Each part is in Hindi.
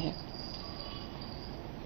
है।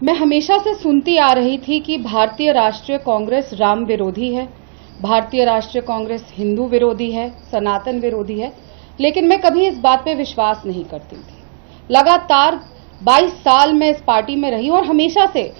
मैं हमेशा से सुनती आ रही थी कि भारतीय राष्ट्रीय कांग्रेस राम विरोधी है, भारतीय राष्ट्रीय कांग्रेस हिंदू विरोधी है, सनातन विरोधी है, लेकिन मैं कभी इस बात पे विश्वास नहीं करती थी। लगातार 22 साल मैं इस पार्टी में रही और हमेशा से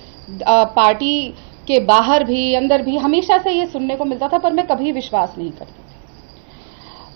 पार्टी के बाहर भी अंदर भी हमेशा से ये सुनने को मिलता था, पर मैं कभी विश्वास नहीं करती थी।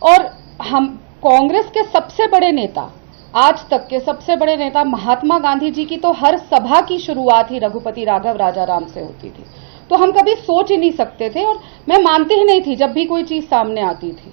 और हम कांग्रेस के सबसे बड़े नेता, आज तक के सबसे बड़े नेता महात्मा गांधी जी की तो हर सभा की शुरुआत ही रघुपति राघव राजाराम से होती थी, तो हम कभी सोच ही नहीं सकते थे और मैं मानती ही नहीं थी जब भी कोई चीज सामने आती थी।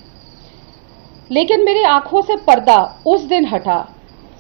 लेकिन मेरी आंखों से पर्दा उस दिन हटा,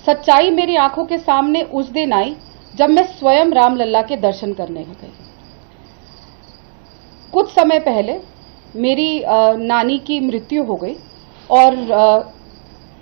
सच्चाई मेरी आंखों के सामने उस दिन आई जब मैं स्वयं रामलला के दर्शन करने गई। कुछ समय पहले मेरी नानी की मृत्यु हो गई और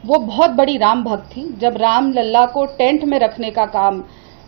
वो बहुत बड़ी राम भक्त थी। जब रामलला को टेंट में रखने का काम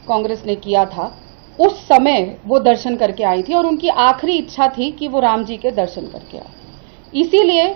कांग्रेस ने किया था, उस समय वो दर्शन करके आई थी और उनकी आखिरी इच्छा थी कि वो राम जी के दर्शन करके आए। इसीलिए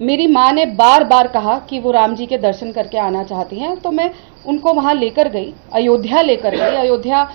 मेरी माँ ने बार बार कहा कि वो राम जी के दर्शन करके आना चाहती हैं, तो मैं उनको वहाँ लेकर गई, अयोध्या लेकर गई। अयोध्या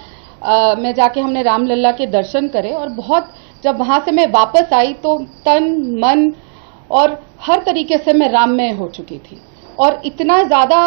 में जाके हमने रामलला के दर्शन करे और बहुत, जब वहाँ से मैं वापस आई तो तन मन और हर तरीके से मैं राममय हो चुकी थी और इतना ज़्यादा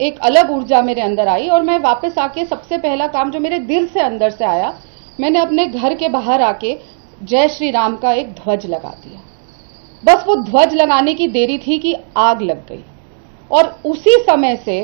एक अलग ऊर्जा मेरे अंदर आई। और मैं वापस आके सबसे पहला काम जो मेरे दिल से अंदर से आया, मैंने अपने घर के बाहर आके जय श्री राम का एक ध्वज लगा दिया। बस वो ध्वज लगाने की देरी थी कि आग लग गई और उसी समय से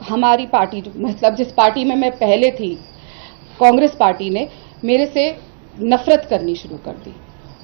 हमारी पार्टी, मतलब जिस पार्टी में मैं पहले थी, कांग्रेस पार्टी ने मेरे से नफरत करनी शुरू कर दी।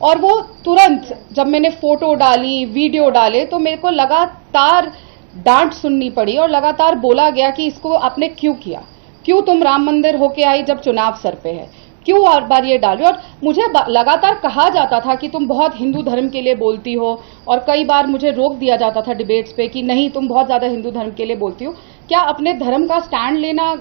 और वो तुरंत जब मैंने फोटो डाली, वीडियो डाले, तो मेरे को लगातार डांट सुननी पड़ी और लगातार बोला गया कि इसको आपने क्यों किया, क्यों तुम राम मंदिर होके आई जब चुनाव सर पे है, क्यों हर बार ये डाली। और मुझे लगातार कहा जाता था कि तुम बहुत हिंदू धर्म के लिए बोलती हो और कई बार मुझे रोक दिया जाता था डिबेट्स पे कि नहीं, तुम बहुत ज्यादा हिंदू धर्म के लिए बोलती हो। क्या अपने धर्म का स्टैंड लेना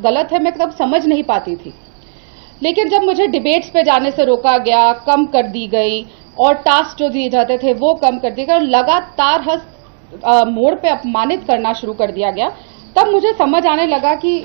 गलत है? मैं तब समझ नहीं पाती थी। लेकिन जब मुझे डिबेट्स पे जाने से रोका गया, कम कर दी गई और टास्क जो दिए जाते थे वो कम कर दिए गए और लगातार हर मोड़ पे अपमानित करना शुरू कर दिया गया, तब मुझे समझ आने लगा कि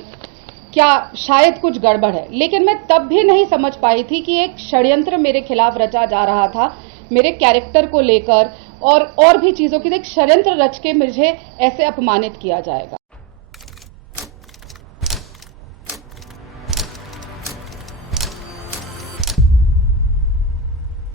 क्या शायद कुछ गड़बड़ है। लेकिन मैं तब भी नहीं समझ पाई थी कि एक षड्यंत्र मेरे खिलाफ रचा जा रहा था, मेरे कैरेक्टर को लेकर और भी चीजों की एक षड्यंत्र रच के मुझे ऐसे अपमानित किया जाएगा।